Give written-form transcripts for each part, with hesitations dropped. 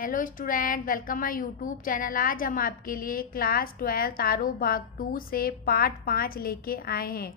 Hello student, welcome my YouTube channel. आज हम आपके लिए क्लास 12 आरोह भाग 2 से पार्ट 5 लेके आए हैं,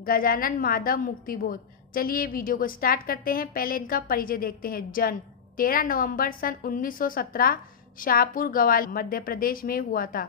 गजानन माधव मुक्तिबोध। चलिए वीडियो को स्टार्ट करते हैं। पहले इनका परिचय देखते हैं। जन्म 13 नवंबर सन 1917 शाहपुर ग्वालियर मध्य प्रदेश में हुआ था।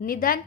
निधन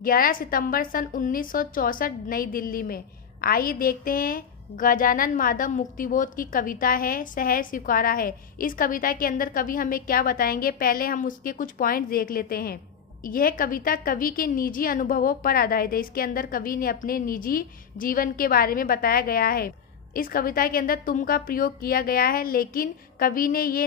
11 सितंबर सन 1964 नई दिल्ली में। आइए देखते हैं। गजानन माधव मुक्तिबोध की कविता है शहर स्वीकारा है। इस कविता के अंदर कवि हमें क्या बताएंगे, पहले हम उसके कुछ पॉइंट देख लेते हैं। यह कविता कवि के निजी अनुभवों पर आधारित है। इसके अंदर कवि ने अपने निजी जीवन के बारे में बताया गया है। इस कविता के अंदर तुम का प्रयोग किया गया है, लेकिन कवि ने ये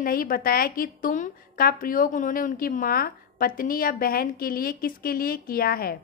नहीं बताया कि तुम का प्रयोग उन्होंने उनकी माँ, पत्नी या बहन के लिए किसके लिए किया है।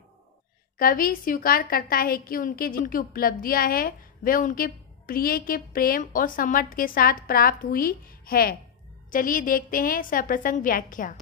कवि स्वीकार करता है कि उनके जिनकी उपलब्धियां है वे उनके प्रिय के प्रेम और समर्थ के साथ प्राप्त हुई है। चलिए देखते हैं सप्रसंग व्याख्या।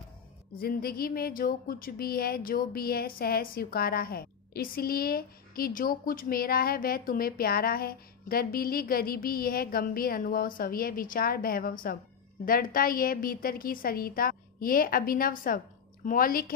जिंदगी में जो कुछ भी है सहज स्वीकारा है, इसलिए कि जो कुछ मेरा है वह तुम्हें प्यारा है। गर्बीली गरीबी यह गंभीर अनुभव सब, यह विचार भैभव सब, दृढ़ता यह भीतर की सरिता, यह अभिनव सब। मौलिक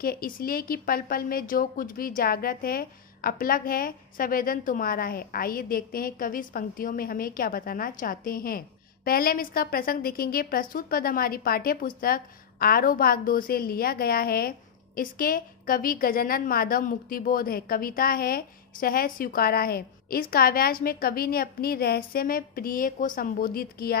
है इसलिए कि पल पल में जो कुछ भी जागृत है, अपलग है, संवेदन तुम्हारा है। आइए देखते हैं कवि इस पंक्तियों में हमें क्या बताना चाहते हैं। पहले हम इसका प्रसंग देखेंगे। प्रस्तुत पद हमारी पाठ्य पुस्तक आरोह भाग 2 से लिया गया है। इसके कवि गजानन माधव मुक्तिबोध है। कविता है सहज स्वीकारा है। इस काव्यांश में कवि ने अपनी रहस्यमय प्रिय को संबोधित किया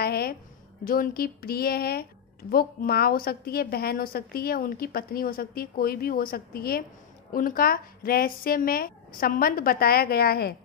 है। जो उनकी प्रिय है वो माँ हो सकती है, बहन हो सकती है, उनकी पत्नी हो सकती है, कोई भी हो सकती है। उनका रहस्यमय संबंध बताया गया है,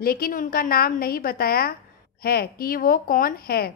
लेकिन उनका नाम नहीं बताया है कि वो कौन है।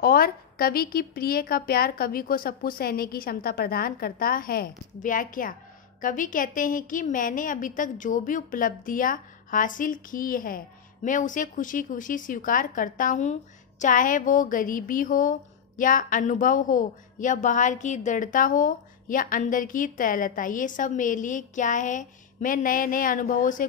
और कवि की प्रिय का प्यार कवि को सब कुछ सहने की क्षमता प्रदान करता है। व्याख्या। कवि कहते हैं कि मैंने अभी तक जो भी उपलब्धियां हासिल की है, मैं उसे खुशी खुशी स्वीकार करता हूँ, चाहे वो गरीबी हो या अनुभव हो या बाहर की दृढ़ता हो या अंदर की तरलता। ये सब मेरे लिए क्या है, मैं नए नए अनुभवों से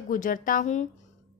गुजरता हूँ।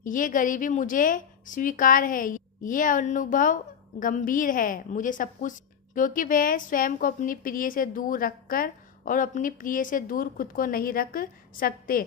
ये गरीबी मुझे स्वीकार है, ये अनुभव गंभीर है, मुझे सब कुछ, क्योंकि वह स्वयं को अपनी प्रिय से दूर रखकर और अपनी प्रिय से दूर खुद को नहीं रख सकते।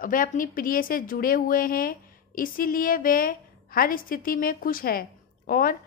वे अपनी प्रिय से जुड़े हुए हैं, इसीलिए वे हर स्थिति में खुश है और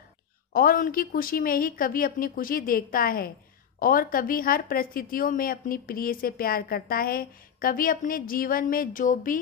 उनकी खुशी में ही कवि अपनी खुशी देखता है। और कवि हर परिस्थितियों में अपनी प्रिय से प्यार करता है। कवि अपने जीवन में जो भी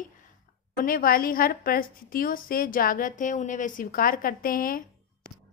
होने वाली हर परिस्थितियों से जागृत है, उन्हें वे स्वीकार करते हैं।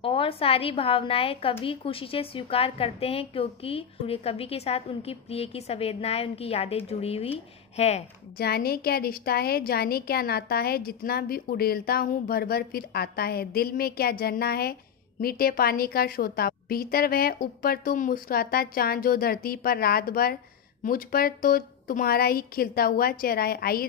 और सारी भावनाएं कवि खुशी से स्वीकार करते हैं, क्योंकि कवि के साथ उनकी प्रिय की संवेदनाएं, उनकी यादें जुड़ी हुई है। जाने क्या रिश्ता है, जाने क्या नाता है, जितना भी उड़ेलता हूँ भर भर फिर आता है। दिल में क्या झरना है, मीठे पानी का सोता, भीतर वह ऊपर तुम मुस्कुराता चांद जो धरती पर रात भर, मुझ पर तो तुम्हारा ही खिलता हुआ चेहरा है। आइए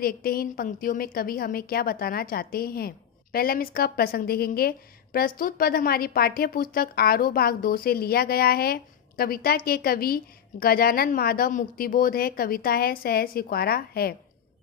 देखते हैं इन पंक्तियों में कवि हमें क्या बताना चाहते हैं। पहले हम इसका प्रसंग देखेंगे। प्रस्तुत पद हमारी पाठ्य पुस्तक आरोह भाग 2 से लिया गया है। कविता के कवि गजानन माधव मुक्तिबोध है। कविता है सहज स्वीकारा है।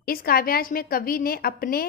इस काव्यांश में कवि ने अपने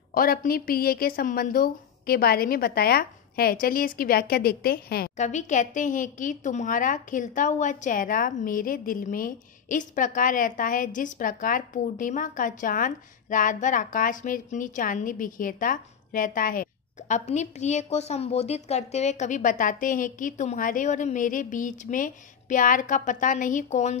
और अपनी प्रिय के संबंधों के बारे में बताया है। चलिए इसकी व्याख्या देखते हैं। कवि कहते हैं कि तुम्हारा खिलता हुआ चेहरा मेरे दिल में इस प्रकार रहता है जिस प्रकार पूर्णिमा का चांद रात भर आकाश में अपनी चांदनी बिखेरता रहता है। अपनी प्रिय को संबोधित करते हुए कवि बताते हैं कि तुम्हारे और मेरे बीच में प्यार का पता नहीं कौन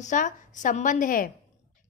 सा संबंध है,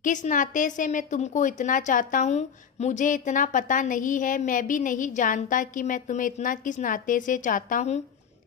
किस नाते से मैं तुमको इतना चाहता हूँ, मुझे इतना पता नहीं है। मैं भी नहीं जानता कि मैं तुम्हें इतना किस नाते से चाहता हूँ।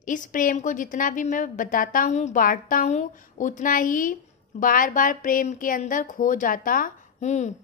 इस प्रेम को जितना भी मैं बताता हूँ, बांटता हूँ, उतना ही बार बार प्रेम के अंदर खो जाता हूँ।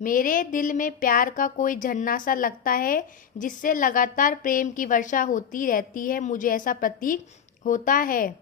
मेरे दिल में प्यार का कोई झरना सा लगता है, जिससे लगातार प्रेम की वर्षा होती रहती है। मुझे ऐसा प्रतीक होता है।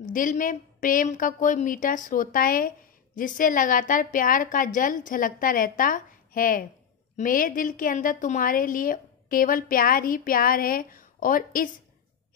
दिल में प्रेम का कोई मीठा स्रोत है, जिससे लगातार प्यार का जल झलकता रहता है। मेरे दिल के अंदर तुम्हारे लिए केवल प्यार ही प्यार है और इस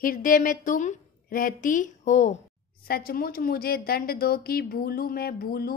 हृदय में तुम रहती हो। सचमुच मुझे दंड दो कि भूलूं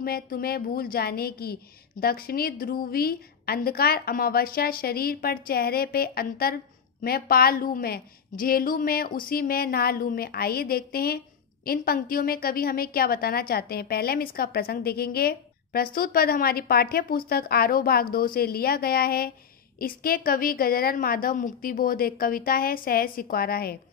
मैं तुम्हें भूल जाने की। दक्षिणी ध्रुवी अंधकार अमावस्या शरीर पर चेहरे पे अंतर मैं पा लूं, मैं झेलूं, मैं उसी में नहा लूं मैं। आइए देखते हैं इन पंक्तियों में कवि हमें क्या बताना चाहते हैं? पहले हम इसका प्रसंग देखेंगे। प्रस्तुत पद हमारी पाठ्य पुस्तक आरोह भाग 2 से लिया गया है। इसके कवि गजानन माधव मुक्तिबोध, एक कविता है, सहज स्वीकारा है।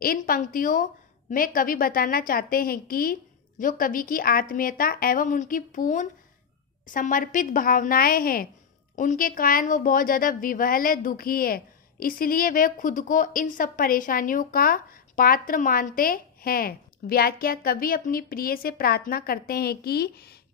इन पंक्तियों में कवि बताना चाहते हैं कि जो कवि की आत्मीयता एवं उनकी पूर्ण समर्पित भावनाएं हैं, उनके कारण वो बहुत ज़्यादा विवहल है, दुखी है, इसलिए वे खुद को इन सब परेशानियों का पात्र मानते हैं। व्याख्या। कवि अपनी प्रिय से प्रार्थना करते हैं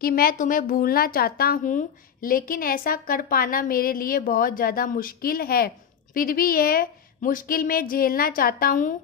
कि मैं तुम्हें भूलना चाहता हूँ, लेकिन ऐसा कर पाना मेरे लिए बहुत ज़्यादा मुश्किल है, फिर भी यह मुश्किल में झेलना चाहता हूँ।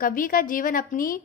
कवि का जीवन अपनी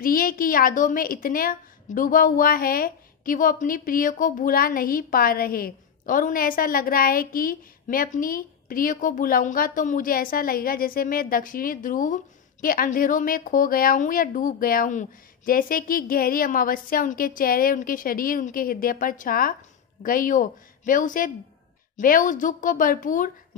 प्रिय की यादों में इतने डूबा हुआ है कि वो अपनी प्रिय को भुला नहीं पा रहे, और उन्हें ऐसा लग रहा है कि मैं अपनी प्रिय को भुलाऊंगा तो मुझे ऐसा लगेगा जैसे मैं दक्षिणी ध्रुव के अंधेरों में खो गया हूँ या डूब गया हूँ, जैसे कि गहरी अमावस्या उनके चेहरे, उनके शरीर, उनके हृदय पर छा गई हो। वे उस दुख को भरपूर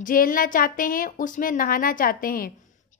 झेलना चाहते हैं, उसमें नहाना चाहते हैं।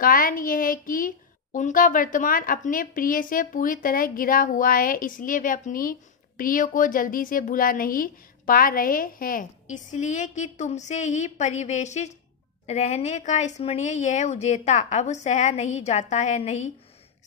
कारण यह है कि उनका वर्तमान अपने प्रिय से पूरी तरह गिरा हुआ है, इसलिए वे अपनी प्रिय को जल्दी से भुला नहीं पा रहे हैं। इसलिए कि तुमसे ही परिवेशित रहने का स्मरणीय यह उजेता अब सहा नहीं जाता है, नहीं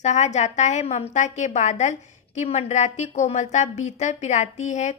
सहा जाता है। ममता के बादल की मंडराती कोमलता भीतर पिराती है,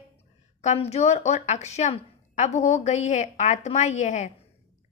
कमजोर और अक्षम अब हो गई है आत्मा। यह है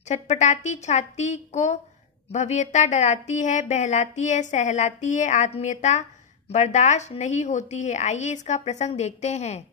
छटपटाती छाती को भव्यता डराती है, बहलाती है, सहलाती है, आत्मीयता बर्दाश्त नहीं होती है। आइए इसका प्रसंग देखते हैं।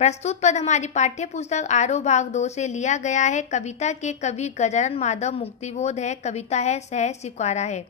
प्रस्तुत पद हमारी पाठ्य पुस्तक आरोह भाग 2 से लिया गया है। कविता के कवि गजानन माधव मुक्तिबोध है, कविता है, सहज स्वीकारा है।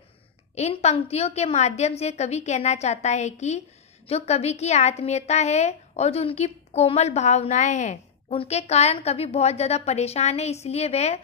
इन पंक्तियों के माध्यम से कवि कहना चाहता है कि जो कवि की आत्मीयता है और जो उनकी कोमल भावनाएं हैं, उनके कारण कवि बहुत ज़्यादा परेशान है, इसलिए वे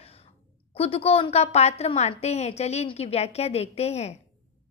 खुद को उनका पात्र मानते हैं। चलिए इनकी व्याख्या देखते हैं।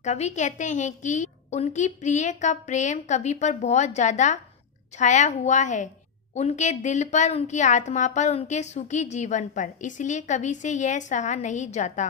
कवि कहते हैं कि उनकी प्रिय का प्रेम कवि पर बहुत ज़्यादा छाया हुआ है, उनके दिल पर, उनकी आत्मा पर, उनके सुखी जीवन पर, इसलिए कवि से यह सहा नहीं जाता।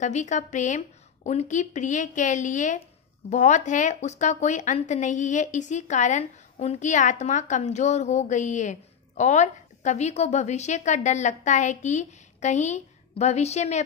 कवि का प्रेम उनकी प्रिय के लिए बहुत है, उसका कोई अंत नहीं है, इसी कारण उनकी आत्मा कमजोर हो गई है और कवि को भविष्य का डर लगता है कि कहीं भविष्य में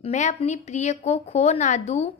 मैं अपनी प्रिय को खो ना दूं।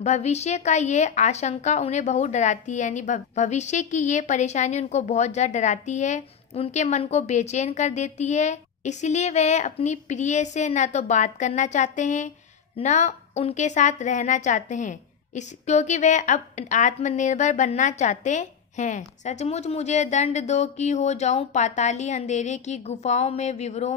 भविष्य का ये आशंका उन्हें बहुत डराती है, यानी भविष्य की ये परेशानी उनको बहुत ज़्यादा डराती है, उनके मन को बेचैन कर देती है। इसलिए वह अपनी प्रिय से ना तो बात करना चाहते हैं, न उनके साथ रहना चाहते हैं, क्योंकि वह अब आत्मनिर्भर बनना चाहते हैं। सचमुच मुझे दंड दो कि हो जाऊं पाताली अंधेरे की गुफाओं में, विवरों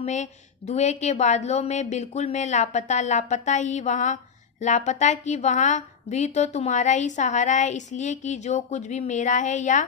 में, धुएं के बादलों में, बिल्कुल मैं लापता, लापता ही वहाँ, लापता कि वहाँ भी तो तुम्हारा ही सहारा है, इसलिए कि जो कुछ भी मेरा है या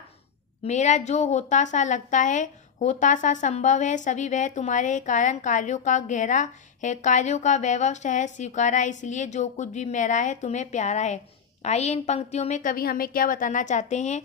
मेरा जो होता सा लगता है, होता सा संभव है, सभी वह तुम्हारे कारण कार्यों का गहरा है, कार्यों का वैभव सहज स्वीकारा, इसलिए जो कुछ भी मेरा है तुम्हें प्यारा है। आइए इन पंक्तियों में कवि हमें क्या बताना चाहते हैं।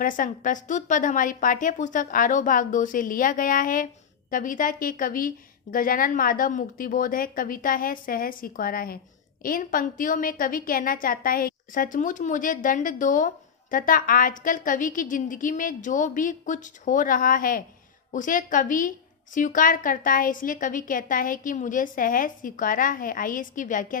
प्रसंग। प्रस्तुत पद हमारी पाठ्य पुस्तक आरोह भाग 2 से लिया गया है। कविता के कवि गजानन माधव मुक्तिबोध है, कविता है, सहज स्वीकारा है। इन पंक्तियों में कवि कहना चाहता है, सचमुच मुझे दंड दो, तथा आजकल कवि की जिंदगी में जो भी कुछ हो रहा है उसे कवि स्वीकार करता है, इसलिए कवि कहता है कि मुझे सहज स्वीकारा है। आइए इसकी व्याख्या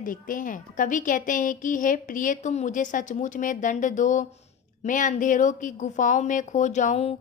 देखते हैं। कवि कहते हैं कि हे प्रिय, तुम मुझे सचमुच में दंड दो, मैं अंधेरों की गुफाओं में खो जाऊं,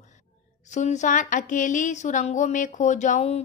सुनसान अकेली सुरंगों में खो जाऊं,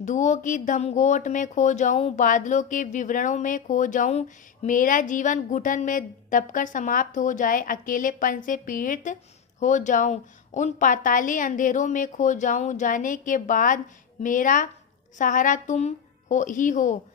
धुओं की धमघोट में खो जाऊं, बादलों के विवरणों में खो जाऊं, मेरा जीवन घुटन में दबकर समाप्त हो जाए, अकेलेपन से पीड़ित हो जाऊं, उन पाताली अंधेरों में खो जाऊं, जाने के बाद मेरा सहारा तुम हो,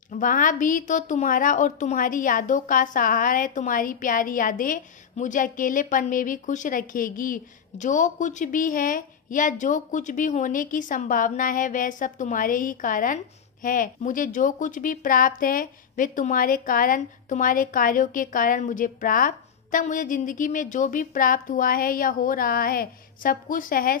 वहाँ भी तो तुम्हारा और तुम्हारी यादों का सहारा है, तुम्हारी प्यारी यादें मुझे अकेलेपन में भी खुश रखेगी। जो कुछ भी है या जो कुछ भी होने की संभावना है वह सब तुम्हारे ही कारण है। मुझे जो कुछ भी प्राप्त है वे तुम्हारे कारण, तुम्हारे कार्यों के कारण मुझे प्राप्त। तक मुझे जिंदगी में जो भी प्राप्त हुआ है या हो रहा है सब कुछ सहज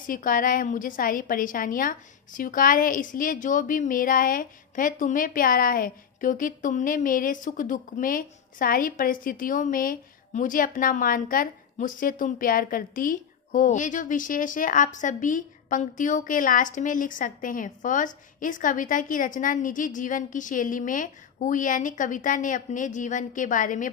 स्वीकारा है, मुझे सारी परेशानियाँ स्वीकार है, इसलिए जो भी मेरा है वह तुम्हें प्यारा है, क्योंकि तुमने मेरे सुख दुख में सारी परिस्थितियों में मुझे अपना मानकर मुझसे तुम प्यार करती हो। ये जो विशेष है आप सभी पंक्तियों के लास्ट में लिख सकते हैं। फर्स्ट, इस कविता की रचना निजी जीवन की शैली में हुई, यानी कविता ने अपने जीवन के बारे में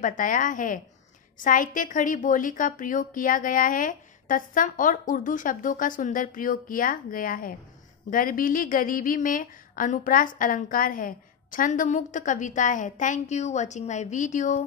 बताया है। साहित्य खड़ी बोली का प्रयोग किया गया है। तत्सम और उर्दू शब्दों का सुंदर प्रयोग किया गया है। गर्बीली गरीबी में अनुप्रास अलंकार है। छंद मुक्त कविता है। Thank you watching my video.